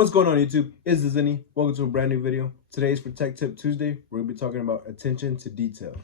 What's going on, YouTube? It's Zinni. Welcome to a brand new video. Today is for Tech Tip Tuesday. We're going to be talking about attention to detail.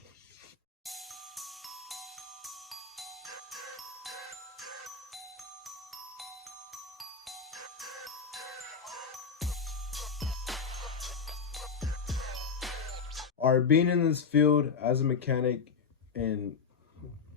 Being in this field as a mechanic and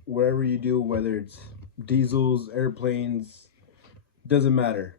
whatever you do, whether it's diesels, airplanes, doesn't matter.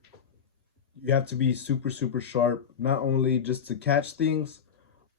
You have to be super sharp, not only just to catch things,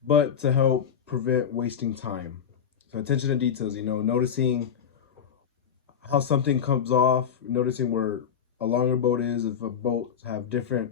but to help prevent wasting time. So attention to details, noticing how something comes off, noticing where a longer boat is, if a boat have different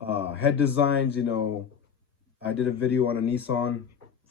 head designs. I did a video on a Nissan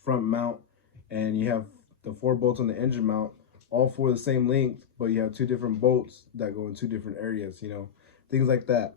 front mount, and you have the 4 bolts on the engine mount, all for the same length, but you have 2 different bolts that go in 2 different areas, things like that.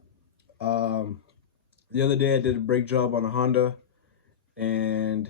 The other day I did a brake job on a Honda, and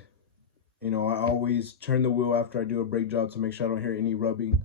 I always turn the wheel after I do a brake job to make sure I don't hear any rubbing.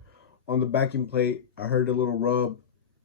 On the backing plate, I heard a little rub,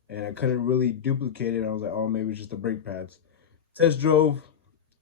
and I couldn't really duplicate it. I was like, oh, maybe it's just the brake pads. Test drove,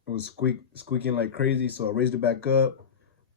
it was squeaking like crazy, so I raised it back up,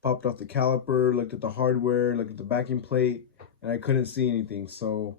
popped off the caliper, looked at the hardware, looked at the backing plate, and I couldn't see anything. So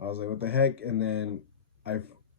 I was like, what the heck? And then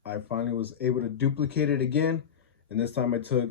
I finally was able to duplicate it again, and this time I took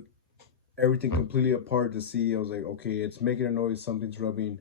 everything completely apart to see. I was like, okay, it's making a noise, something's rubbing.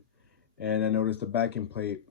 And I noticed the backing plate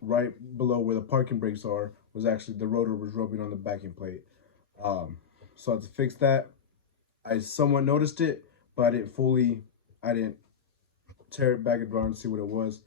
right below where the parking brakes are was actually, the rotor was rubbing on the backing plate. So I had to fix that. I somewhat noticed it, but I didn't tear it back and around to see what it was.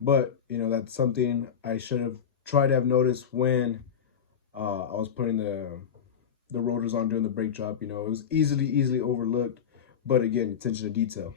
But that's something I should have tried to have noticed when I was putting the rotors on during the brake job. It was easily overlooked, but again, attention to detail.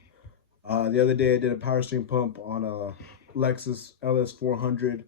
The other day I did a power steering pump on a Lexus LS400,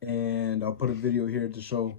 and I'll put a video here to show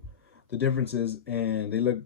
the differences, and they look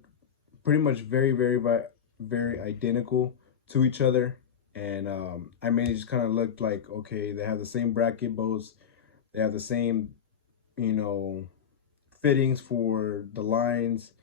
pretty much very identical to each other. And I mainly just kind of looked like, okay, they have the same bracket bolts, they have the same fittings for the lines,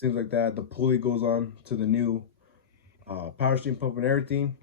things like that. The pulley goes on to the new power steering pump and everything.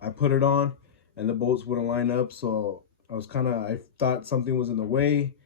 I put it on and the bolts wouldn't line up, so I thought something was in the way,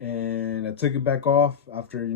and I took it back off after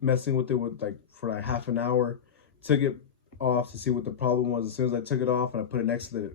messing with it for like half an hour. Took it off to see what the problem was. As soon as I took it off and I put it next to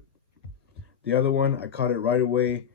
the other one, I caught it right away,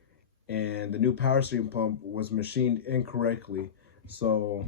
and the new power steering pump was machined incorrectly, so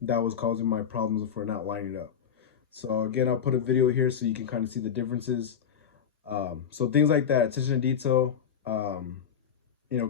that was causing my problems for not lining up. So again, I'll put a video here so you can kind of see the differences. So things like that, attention to detail,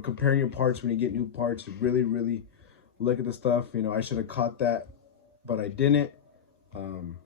comparing your parts when you get new parts, really look at the stuff. I should have caught that, but I didn't. And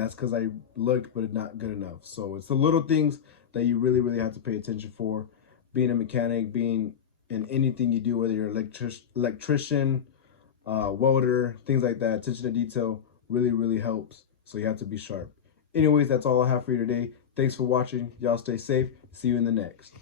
that's because I looked, but it's not good enough. So it's the little things that you really have to pay attention for. Being a mechanic, being in anything you do, whether you're an electrician, welder, things like that, attention to detail really helps. So you have to be sharp. Anyways, that's all I have for you today. Thanks for watching. Y'all stay safe. See you in the next.